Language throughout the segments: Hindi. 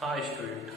हाँ स्टूडेंट,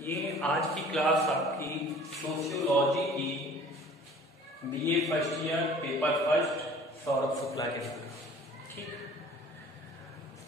ये आज की क्लास आपकी सोशियोलॉजी की BA first year paper first Saurabh Shukla के साथ। ठीक,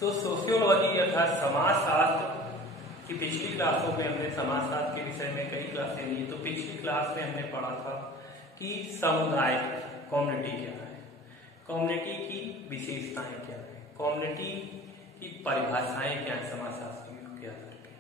तो सोशियोलॉजी अर्थात समाजशास्त्र की पिछली क्लासों में हमने समाजशास्त्र के विषय में कई क्लासें ली। तो पिछली क्लास में हमने पढ़ा था कि समुदाय कम्युनिटी क्या है, कम्युनिटी की विशेषताएं क्या है, कम्युनिटी की परिभाषाएं क्या है समाजशास्त्रियों के आधार पे,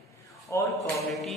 और कम्युनिटी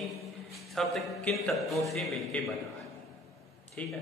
शब्द किन तत्वों से मिलकर बना है। ठीक है,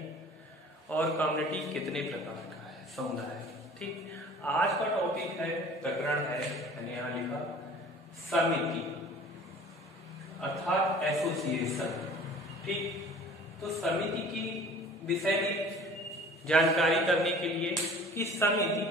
और कम्युनिटी कितने प्रकार का है, समुदाय। ठीक, आज का टॉपिक है, प्रकरण है, मैंने यहाँ लिखा समिति अर्थात एसोसिएशन। ठीक, तो समिति की विषय में जानकारी करने के लिए कि समिति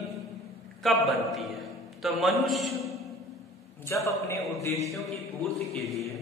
कब बनती है। तो मनुष्य जब अपने उद्देश्यों की पूर्ति के लिए,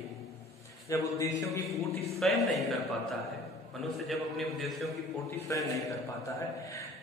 जब उद्देश्यों की पूर्ति स्वयं नहीं कर पाता है, मनुष्य जब अपने उद्देश्यों की पूर्ति स्वयं नहीं कर पाता है,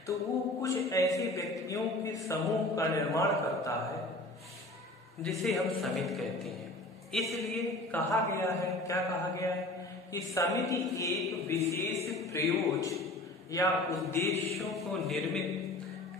तो वो कुछ ऐसे व्यक्तियों के समूह का निर्माण करता है जिसे हम समिति कहते हैं। इसलिए कहा गया है, क्या कहा गया है कि समिति एक विशेष प्रयोजन या उद्देश्यों को निर्मित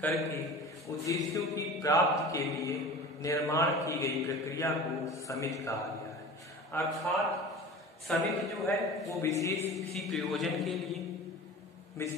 करके उद्देश्यों की प्राप्ति के लिए निर्माण की गई प्रक्रिया को समिति कहा गया है। अर्थात समिति जो है वो विशेष किसी प्रयोजन के लिए,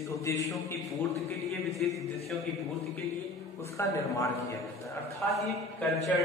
उद्देश्यों की पूर्ति के लिए, विशेष उद्देश्यों की पूर्ति के लिए उसका निर्माण किया जाता है। अर्थात ये कल्चर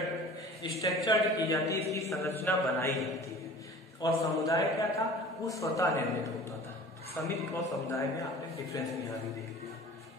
स्ट्रक्चर्ड की जाती है, इसकी संरचना बनाई जाती है। और समुदाय क्या था, वो स्वतः निर्मित होता था। समिति और समुदाय में आपने डिफरेंस यहाँ भी देख लिया।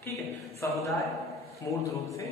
ठीक है, समुदाय मूल रूप से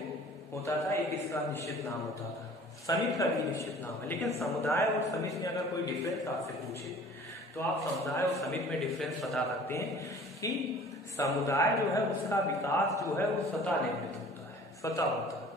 होता था, एक इसका निश्चित नाम होता था, समिति का भी निश्चित नाम है। लेकिन समुदाय और समिति में अगर कोई डिफरेंस आपसे पूछे तो आप समुदाय और समिति में डिफरेंस बता सकते हैं कि समुदाय जो है उसका विकास जो है वो स्वतः निर्मित होता है, स्वतः होता है,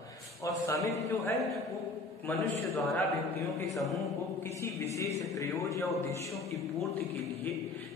और समिति जो है वो मनुष्य द्वारा व्यक्तियों के समूह को किसी विशेष प्रयोजन या उद्देश्यों की पूर्ति के लिए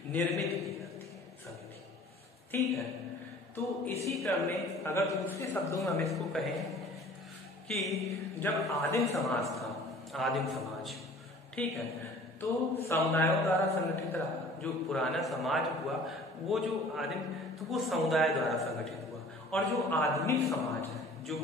निर्मित की जाती है समिति। ठीक है, तो इसी क्रम में अगर दूसरे शब्दों में हम इसको कहें कि जब आदिम समाज था, आदिम समाज, ठीक है, तो समुदायों द्वारा संगठित रहा। जो पुराना समाज हुआ वो जो आदिम, तो वो समुदाय द्वारा संगठित हुआ, और जो आधुनिक समाज है, जो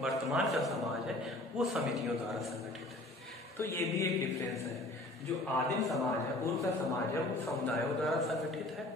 वर्तमान का समाज है, वो समितियों द्वारा संगठित है। तो ये भी एक डिफरेंस है। जो आदिम समाज है, पूर्व का समाज है, वो समुदायों द्वारा संगठित है,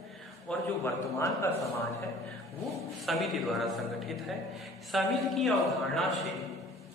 और जो वर्तमान का समाज है वो समिति द्वारा संगठित है। समिति की अवधारणा से,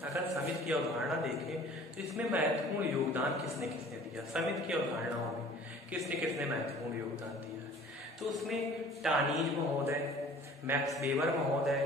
अगर समिति की अवधारणा देखें तो इसमें महत्वपूर्ण योगदान किसने किसने दिया, समिति की अवधारणाओं में किसने किसने महत्वपूर्ण योगदान दिया है। तो उसमें टानीज महोदय, मैक्स वेबर महोदय,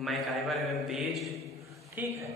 मैकाइवर एवं पेज, ठीक है,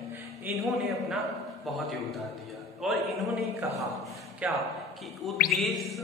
इन्होंने अपना बहुत योगदान दिया। और इन्होंने कहा क्या कि उद्देश्य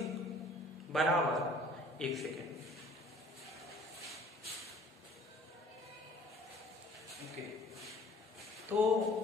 बराबर, एक सेकेंड, ओके, तो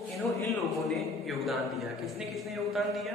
इन लोगों ने योगदान दिया। किसने किसने योगदान दिया,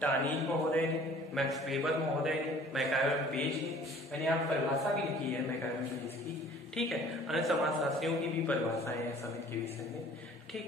टानीज महोदय ने, मैक्स वेबर महोदय ने, मैकाइवर पेज ने। मैंने यहाँ परिभाषा भी लिखी है मैकाइवर पेज की। ठीक है, अन्य समाजशास्त्रियों की भी परिभाषाएं हैं समिति के विषय में। ठीक,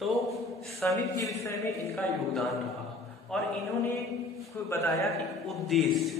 तो समिति के विषय में इनका योगदान रहा, और इन्होंने बताया कि उद्देश्य,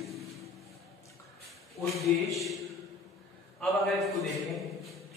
अब अगर इसको देखें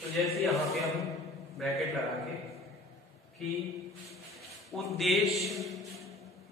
तो जैसे यहाँ पे हम ब्रैकेट लगा के कि उद्देश्य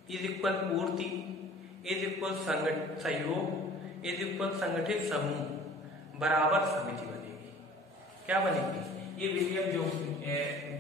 इज इक्वल पूर्ति इज इक्वल सहयोग इज इक्वल संगठित समूह बराबर समिति बनेगी। क्या बनेगी, ये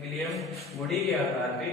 विलियम गुडी के आधार पे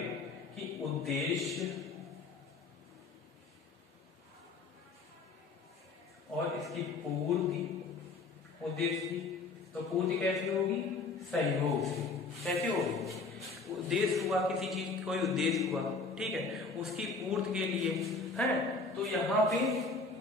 कि उद्देश्य और इसकी पूर्ति, उद्देश्य की तो पूर्ति कैसे होगी, सहयोग से। कैसे होगी, उद्देश्य हुआ किसी चीज, कोई उद्देश्य हुआ, ठीक है, उसकी पूर्ति के लिए है, तो यहाँ पे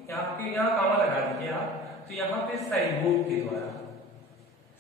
यहाँ कामा लगा दीजिए आप, तो यहाँ पे सहयोग के द्वारा,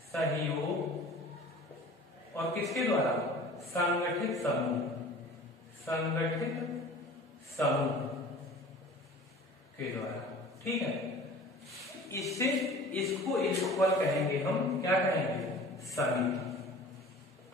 सहयोग, और किसके द्वारा, संगठित समूह के द्वारा। ठीक है, इससे इसको इक्वल कहेंगे हम, क्या कहेंगे, समिति।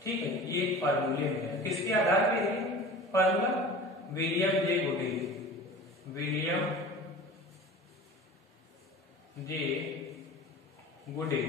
ठीक है, ये एक फार्मूले में है, किसके आधार पे है फार्मूला, विलियम जे गुडी विलियम जे गुडे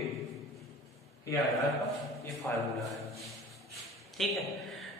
के आधार पर ये फार्मूला है। ठीक है,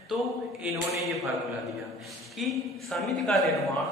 तो इन्होंने ये फार्मूला दिया कि समिति का निर्माण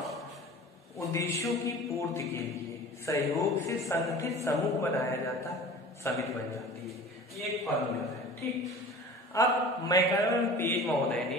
उद्देश्यों की पूर्ति के लिए सहयोग से संगठित समूह बनाया जाता है, समिति बन जाती है। ये एक फार्मूला है। ठीक, अब मैकलन पेज महोदय ने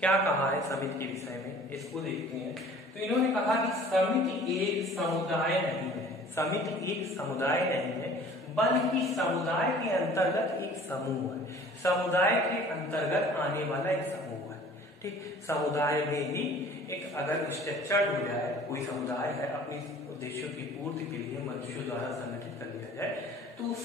क्या कहा है समिति के विषय में, इसको देखते हैं। तो इन्होंने कहा कि समिति एक समुदाय नहीं है, समिति एक समुदाय नहीं है, बल्कि समुदाय के अंतर्गत एक समूह है, समुदाय के अंतर्गत आने वाला एक समूह है। ठीक, समुदाय में ही एक अगर स्ट्रक्चर हो जाए, कोई समुदाय है, अपनी उद्देश्यों की पूर्ति के लिए मनुष्यों द्वारा संगठित कर लिया जाए, तो उस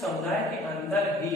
समुदाय के अंदर ही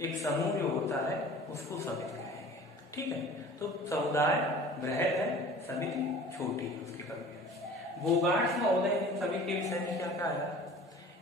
एक समूह जो होता है उसको समिति कहेंगे। ठीक है, तो समुदाय बृहद है, समिति छोटी है, उसके कमी। बोगार्ड्स महोदय ने समिति के विषय में क्या कहा है?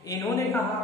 इन्होंने कहा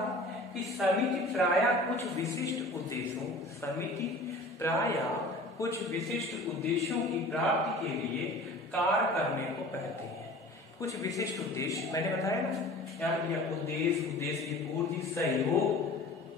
कि समिति प्रायः कुछ विशिष्ट उद्देश्यों, समिति प्रायः कुछ विशिष्ट उद्देश्यों की प्राप्ति के लिए कार्य करने को कहते हैं। कुछ विशिष्ट उद्देश्य मैंने बताया ना, क्या किया? उद्देश्य की पूर्ति, सहयोग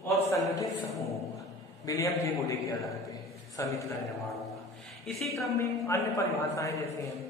और संगठित समूह होगा। विलियम जे गुडे के आधार पर समिति का निर्माण होगा। इसी क्रम में अन्य परिभाषाएं जैसे हैं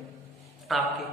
आपके,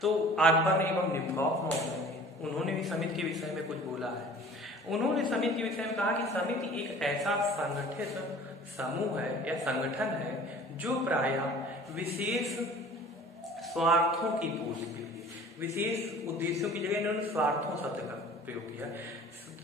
तो आर्बन एवं निम्बॉफ महोदय ने, उन्होंने भी समिति के विषय में कुछ बोला है। उन्होंने समिति के विषय में कहा कि समिति एक ऐसा संगठित समूह है या संगठन है जो प्रायः विशेष स्वार्थों की पूर्ति के लिए, विशेष उद्देश्यों की जगह इन्होंने स्वार्थों शब्द का प्रयोग किया,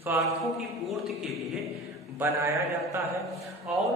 स्वार्थों की पूर्ति के लिए बनाया जाता है और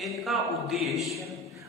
इनका उद्देश्य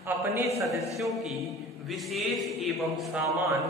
अपने सदस्यों की विशेष एवं सामान्य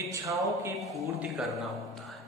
इच्छाओं की पूर्ति करना होता है।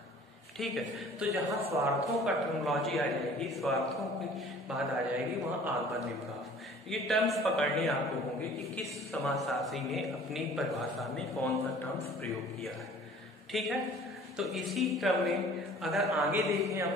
ठीक है, तो जहां स्वार्थों का टर्मिनोलॉजी आ जाएगी, स्वार्थों की बात आ जाएगी, वहां आर्बन निम्बॉफ। ये टर्म्स पकड़ने आपको होंगे कि किस समाजशास्त्री ने अपनी परिभाषा में कौन सा टर्म्स प्रयोग किया है। ठीक है, तो इसी क्रम में अगर आगे देखें अब,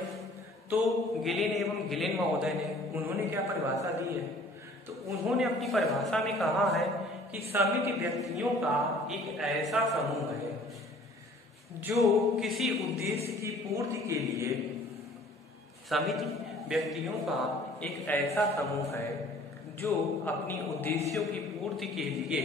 तो गिलिन एवं गिलिन महोदय ने, उन्होंने क्या परिभाषा दी है? तो उन्होंने अपनी परिभाषा में कहा है कि समिति व्यक्तियों का एक ऐसा समूह है जो किसी उद्देश्य की पूर्ति के लिए, समिति व्यक्तियों का एक ऐसा समूह है जो अपनी उद्देश्यों की पूर्ति के लिए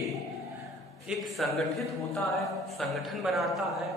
एक संगठित होता है, संगठन बनाता है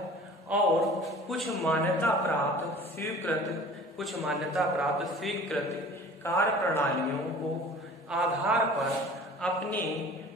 और कुछ मान्यता प्राप्त स्वीकृत कार्य प्रणालियों को आधार पर अपने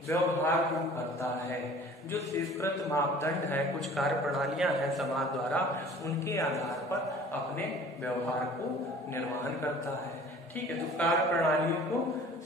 व्यवहार को करता है। जो स्वीकृत मापदंड है, कुछ कार्य प्रणालियां हैं समाज द्वारा, उनके आधार पर अपने व्यवहार को निर्वहन करता है। ठीक है, तो कार्य प्रणालियों को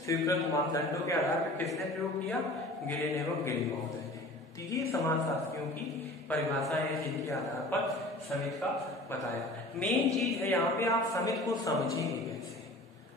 स्वीकृत मापदंडों के आधार पर किसने प्रयोग किया? गिलिन एवं गिलिन महोदय ने। तो ये समाजशास्त्रियों की परिभाषाएं हैं जिनके आधार पर समिति का बताया। मेन चीज है यहाँ पे, आप समिति को समझेंगे कैसे।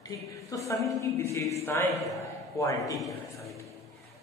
ठीक, तो समिति की विशेषताएं क्या है, क्वालिटी क्या है समिति की।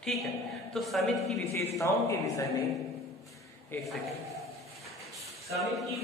ठीक है, तो समिति की विशेषताओं के विषय में एक सेकंड, समिति की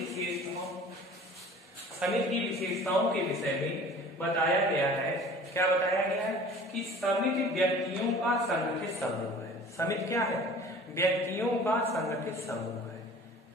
विशेषताओं के विषय में बताया गया है। क्या बताया गया है? कि समिति व्यक्तियों का संगठित समूह है। समिति क्या है? व्यक्तियों का संगठित समूह है।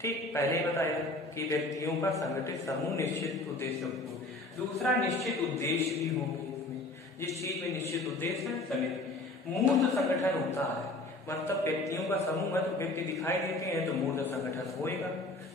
ठीक, पहले ही बताया कि व्यक्तियों का संगठित समूह निश्चित उद्देश्यों को, दूसरा निश्चित उद्देश्य भी होंगे इसमें, जिस चीज में निश्चित उद्देश्य है समिति। मूर्त संगठन होता है, मतलब व्यक्तियों का समूह है तो व्यक्ति दिखाई देते हैं तो मूर्त संगठन होएगा।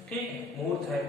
ठीक है, मूर्त है।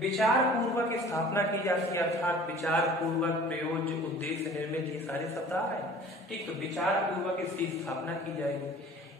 विचार पूर्वक स्थापना की जाती है, अर्थात विचार पूर्वक, प्रयोज्य, उद्देश्य, निर्मित, ये सारे शब्द आ रहे हैं। ठीक, तो विचार पूर्वक इसकी स्थापना की जाएगी।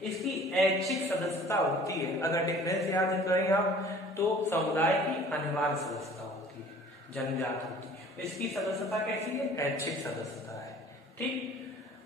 इसकी ऐच्छिक सदस्यता होती है। अगर डिफरेंस याद करें आप, तो समुदाय की अनिवार्य सदस्यता होती है, जन्मजात होती है। इसकी सदस्यता कैसी है? ऐच्छिक सदस्यता है। ठीक,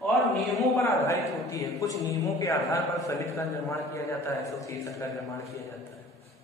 और नियमों पर आधारित होती है। कुछ नियमों के आधार पर समिति का निर्माण किया जाता है, एसोसिएशन का निर्माण किया जाता है।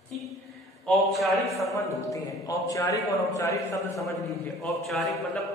ठीक, औपचारिक संबंध होते हैं। औपचारिक और अनौपचारिक शब्द समझ लीजिए। औपचारिक मतलब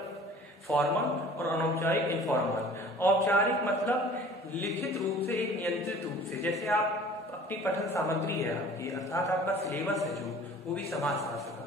फॉर्मल और अनौपचारिक इनफॉर्मल। औपचारिक मतलब लिखित रूप से, एक नियंत्रित रूप से, जैसे आप अपनी पठन सामग्री है आपकी, अर्थात आपका सिलेबस है जो, वो भी समाजशास्त्र का,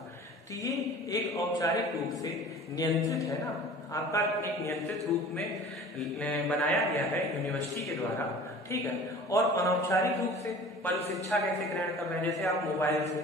तो ये एक औपचारिक रूप से नियंत्रित है ना, आपका एक नियंत्रित रूप में बनाया गया है यूनिवर्सिटी के द्वारा, ठीक है। और अनौपचारिक रूप से मानो शिक्षा कैसे ग्रहण कर रहे हैं, जैसे आप मोबाइल से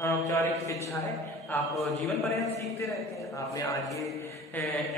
अनौपचारिक शिक्षा है, आप जीवन पर्यंत सीखते रहते हैं। आपने आज ये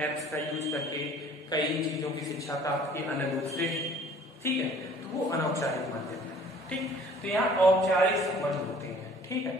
एप्स का यूज करके कई चीजों की शिक्षा प्राप्त की अन्य रूप से, ठीक है, तो वो अनौपचारिक माध्यम है, ठीक। तो यहाँ औपचारिक संबंध होते हैं, ठीक है,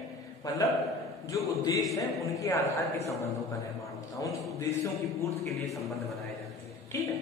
मतलब जो उद्देश्य है उनके आधार के संबंधों का निर्माण होता है, उन उद्देश्यों की पूर्ति के लिए संबंध बनाए जाते हैं, ठीक है।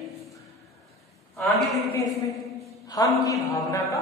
आगे देखते हैं इसमें हम की भावना का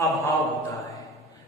अभाव होता है।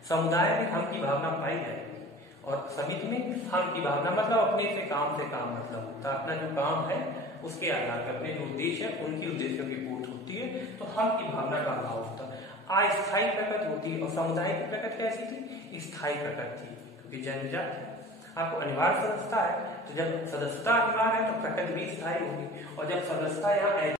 समुदाय में हम की भावना पाई जाएगी और समिति में हम की भावना मतलब अपने से काम मतलब होता है, अपना जो काम है उसके आधार पर अपने जो उद्देश्य है उनकी उद्देश्यों की पूर्ति होती है, तो हम की भावना का अभाव होता है। अस्थायी प्रकट होती है और समुदाय की प्रकट कैसी थी, स्थायी प्रकट थी, क्योंकि जनजाति आपको अनिवार्य सदस्यता है, तो जब सदस्यता अनिवार्य है तो प्रकट भी स्थायी होगी, और जब सदस्यता यहाँ